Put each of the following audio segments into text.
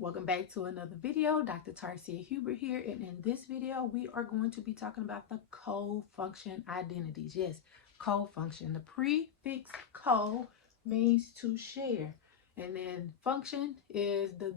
Welcome back to another video. Dr. Tarcia Huber here, and in this video we are going to be talking about the cofunction identities. Yes, cofunction. The prefix co means to share, and then function is the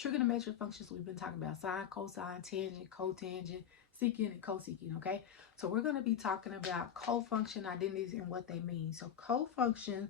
trigonometric functions we've been talking about: sine, cosine, tangent, cotangent, secant, and cosecant. Okay, so we're going to be talking about cofunction identities and what they mean. So cofunctions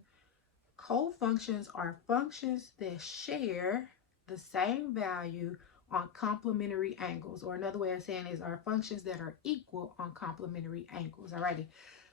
are functions that share the same value on complementary angles, or another way of saying is are functions that are equal on complementary angles. Alrighty,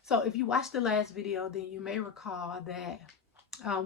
so if you watched the last video, then you may recall that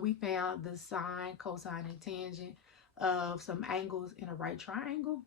we found the sine, cosine, and tangent of some angles in a right triangle.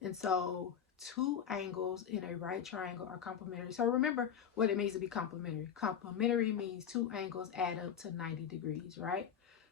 And so two angles in a right triangle are complementary. So remember what it means to be complementary. Complementary means two angles add up to 90 degrees, right?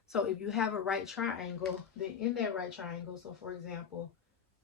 So if you have a right triangle, then in that right triangle, so for example,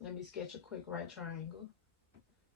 let me sketch a quick right triangle.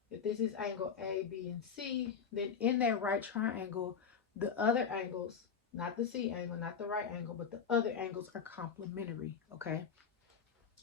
If this is angle A, B, and C, then in that right triangle, the other angles, not the C angle, not the right angle, but the other angles are complementary, okay?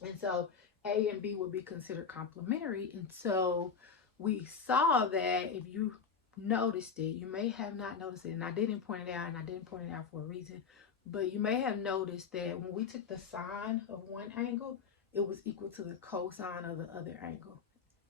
And so A and B would be considered complementary. And so we saw that if you noticed it, you may have not noticed it, and I didn't point it out, and I didn't point it out for a reason, but you may have noticed that when we took the sine of one angle, it was equal to the cosine of the other angle,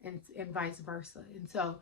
and vice versa. And so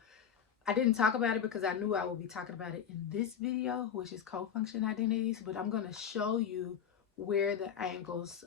I didn't talk about it because I knew I would be talking about it in this video, which is cofunction identities, but I'm going to show you where the angles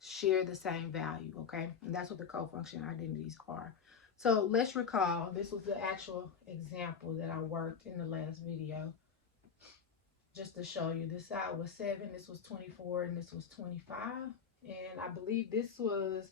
share the same value, okay? And that's what the cofunction identities are. So let's recall, this was the actual example that I worked in the last video. Just to show you, this side was 7, this was 24, and this was 25. And I believe this was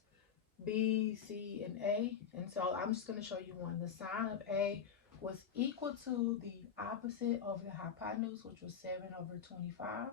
B, C, and A. And so I'm just going to show you one. The sine of A was equal to the opposite of the hypotenuse, which was 7 over 25.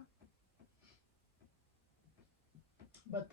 But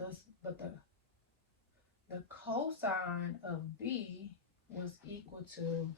the cosine of B was equal to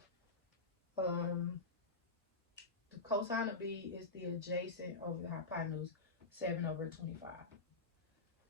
the cosine of B is the adjacent over the hypotenuse, 7 over 25.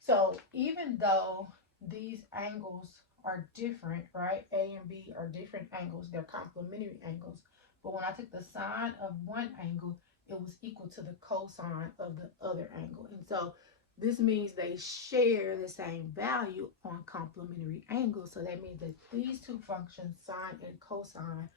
So even though these angles are different, right? A and B are different angles. They're complementary angles. But when I took the sine of one angle, it was equal to the cosine of the other angle. And so this means they share the same value on complementary angles. So that means that these two functions, sine and cosine,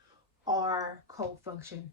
are cofunctions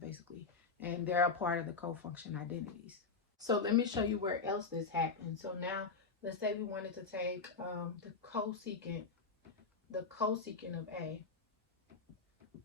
basically. And they're a part of the cofunction identities. So let me show you where else this happens. So now let's say we wanted to take the cosecant of A.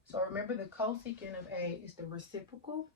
So remember, the cosecant of A is the reciprocal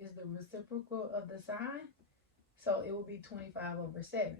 of the sine. So it will be 25 over 7.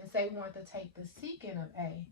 And say we want to take the secant of A.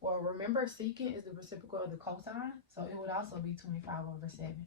Well, remember, secant is the reciprocal of the cosine, so it would also be 25 over 7.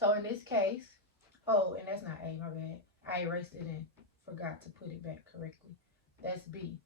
So in this case, oh, and that's not A, my bad. I erased it and forgot to put it back correctly. That's B.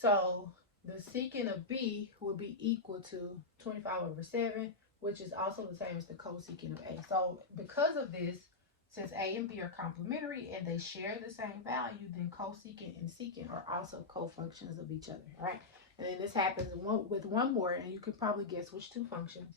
So the secant of B would be equal to 25 over 7, which is also the same as the cosecant of A. So because of this, since A and B are complementary and they share the same value, then cosecant and secant are also cofunctions of each other, right? And then this happens with one more, and you can probably guess which two functions.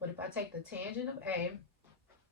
But if I take the tangent of A,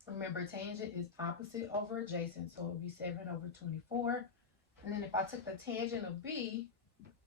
remember tangent is opposite over adjacent, so it would be 7 over 24. And then if I took the tangent of B,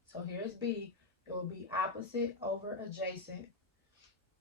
so here's B, it would be opposite over adjacent.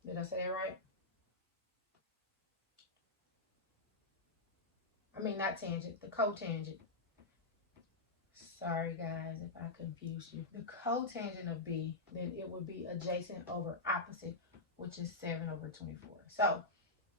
Did I say that right? I mean, not tangent, the cotangent. Sorry guys if I confused you. The cotangent of B, then it would be adjacent over opposite, which is 7 over 24. So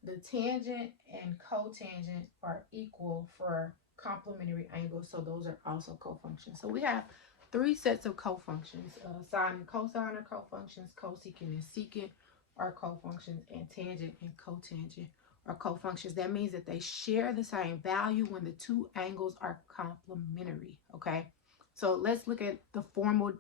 the tangent and cotangent are equal for complementary angles, so those are also cofunctions. So we have three sets of cofunctions. Sine and cosine are cofunctions, cosecant and secant are cofunctions, and tangent and cotangent are cofunctions. That means that they share the same value when the two angles are complementary, okay? So let's look at the formal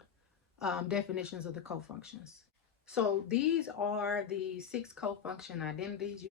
definitions of the cofunctions. So these are the 6 cofunction identities.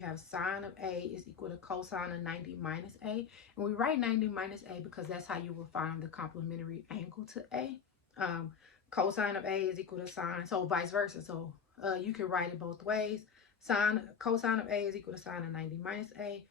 We have sine of A is equal to cosine of 90 minus A. And we write 90 minus A because that's how you will find the complementary angle to A. Cosine of A is equal to sine, so vice versa. So you can write it both ways. Cosine of A is equal to sine of 90 minus A.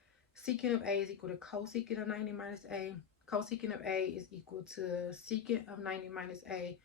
Secant of A is equal to cosecant of 90 minus A. Cosecant of A is equal to secant of 90 minus A.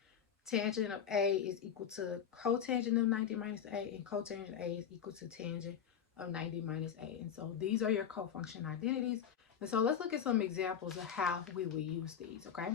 Tangent of A is equal to cotangent of 90 minus A, and cotangent of A is equal to tangent of 90 minus A. And so these are your cofunction identities. And so let's look at some examples of how we will use these, okay?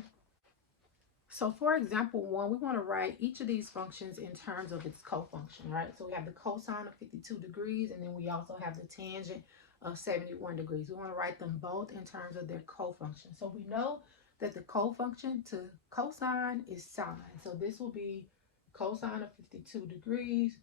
So for example 1, we want to write each of these functions in terms of its cofunction, right? So we have the cosine of 52 degrees, and then we also have the tangent of 71 degrees. We want to write them both in terms of their cofunction. So we know that the cofunction to cosine is sine. So this will be cosine of 52 degrees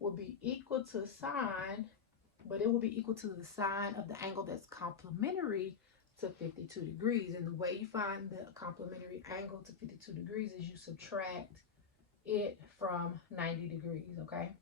will be equal to sine, but it will be equal to the sine of the angle that's complementary to 52 degrees. And the way you find the complementary angle to 52 degrees is you subtract it from 90 degrees, okay?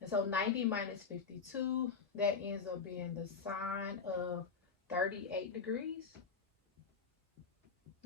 And so 90 minus 52, that ends up being the sine of 38 degrees.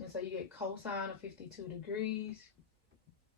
And so you get cosine of 52 degrees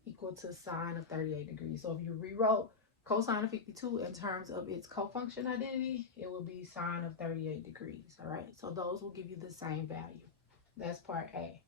equal to sine of 38 degrees. So if you rewrote cosine of 52 in terms of its cofunction identity, it will be sine of 38 degrees. All right, so those will give you the same value. That's part A.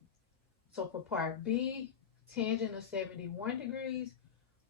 So for part B, tangent of 71 degrees,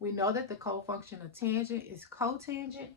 we know that the cofunction of tangent is cotangent.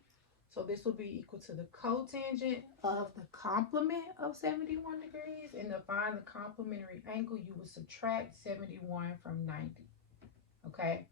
So this will be equal to the cotangent of the complement of 71 degrees. And to find the complementary angle, you will subtract 71 from 90. Okay?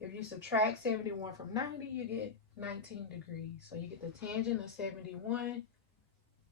If you subtract 71 from 90, you get 19 degrees. So you get the tangent of 71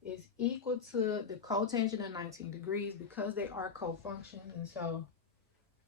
is equal to the cotangent of 19 degrees because they are cofunctions. And so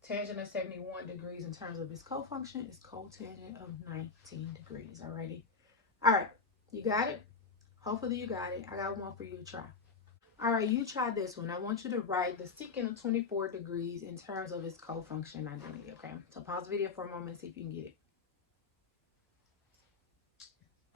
tangent of 71 degrees in terms of its cofunction is cotangent of 19 degrees. Alrighty. All right. You got it? Hopefully you got it. I got one for you to try. All right, you try this one. I want you to write the secant of 24 degrees in terms of its cofunction identity, okay? So pause the video for a moment and see if you can get it.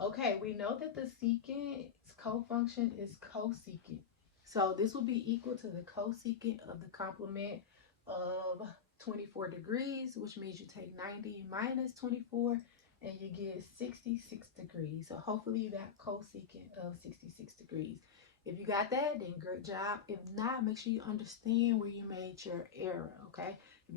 Okay, we know that the secant's cofunction is cosecant. So this will be equal to the cosecant of the complement of 24 degrees, which means you take 90 minus 24 and you get 66 degrees. So hopefully you got cosecant of 66 degrees. If you got that, then great job. If not, make sure you understand where you made your error, okay? If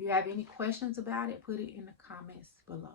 you have any questions about it, put it in the comments below.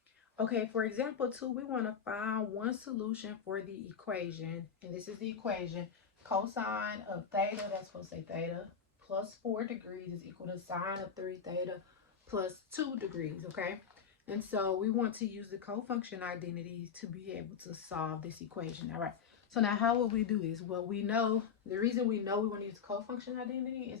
Okay, for example 2, we want to find one solution for the equation. And this is the equation. Cosine of theta, that's supposed to say theta, plus 4 degrees is equal to sine of 3 theta plus 2 degrees, okay? And so we want to use the cofunction identities to be able to solve this equation. All right. So now how would we do this? Well, we know, the reason we know we want to use cofunction identity is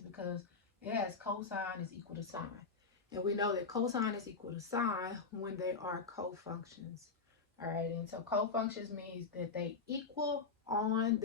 because it has cosine is equal to sine. And we know that cosine is equal to sine when they are cofunctions. All right, and so cofunctions means that they equal on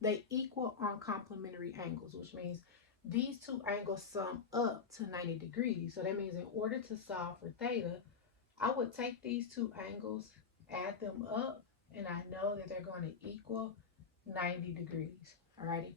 they equal on complementary angles, which means these two angles sum up to 90 degrees. So that means in order to solve for theta, I would take these two angles, add them up, and I know that they're going to equal 90 degrees. Alrighty.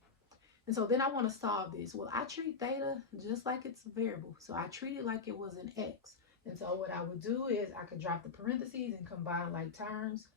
And so then I want to solve this. Well, I treat theta just like it's a variable. So I treat it like it was an x. And so what I would do is I could drop the parentheses and combine like terms.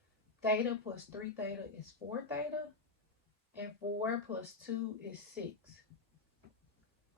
Theta plus 3 theta is 4 theta. And 4 plus 2 is 6.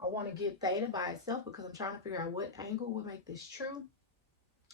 I want to get theta by itself because I'm trying to figure out what angle would make this true.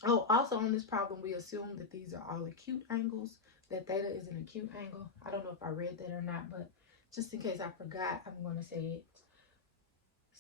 Oh, also on this problem, we assume that these are all acute angles, that theta is an acute angle. I don't know if I read that or not, but just in case I forgot, I'm going to say it.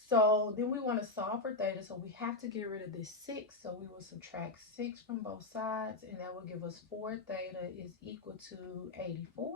So then we want to solve for theta, so we have to get rid of this 6. So we will subtract 6 from both sides, and that will give us 4 theta is equal to 84.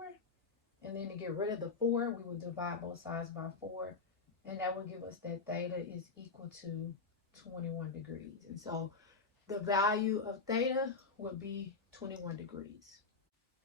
And then to get rid of the 4, we will divide both sides by 4. And that will give us that theta is equal to 21 degrees. And so the value of theta would be 21 degrees.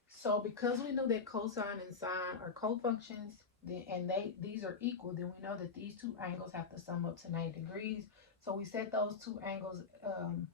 So because we know that cosine and sine are cofunctions, and these are equal, then we know that these two angles have to sum up to 90 degrees. So we set those two angles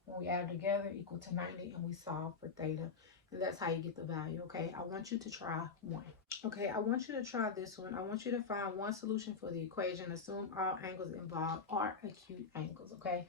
when we add together equal to 90, and we solve for theta. And that's how you get the value, okay? I want you to try one. Okay, I want you to try this one. I want you to find one solution for the equation. Assume all angles involved are acute angles, okay?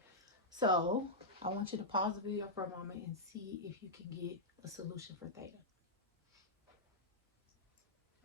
So I want you to pause the video for a moment and see if you can get a solution for theta.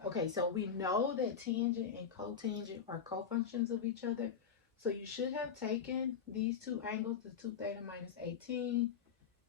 Okay, so we know that tangent and cotangent are cofunctions of each other. So you should have taken these two angles, the 2 theta minus 18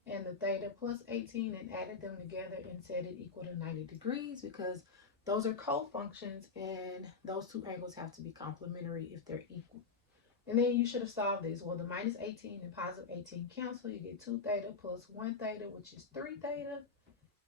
and the theta plus 18, and added them together and set it equal to 90 degrees, because those are cofunctions and those two angles have to be complementary if they're equal. And then you should have solved this. Well, the minus 18 and positive 18 cancel. You get 2 theta plus 1 theta, which is 3 theta.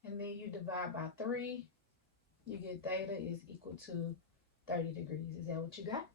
And then you divide by 3. You get theta is equal to 30 degrees. Is that what you got?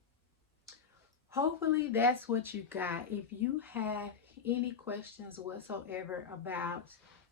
Hopefully that's what you got. If you have any questions whatsoever about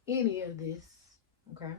any of this, okay,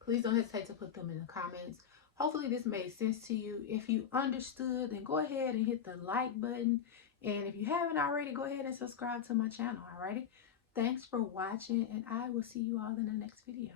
please don't hesitate to put them in the comments. Hopefully this made sense to you. If you understood, then go ahead and hit the like button. And if you haven't already, go ahead and subscribe to my channel, alrighty? Thanks for watching, and I will see you all in the next video.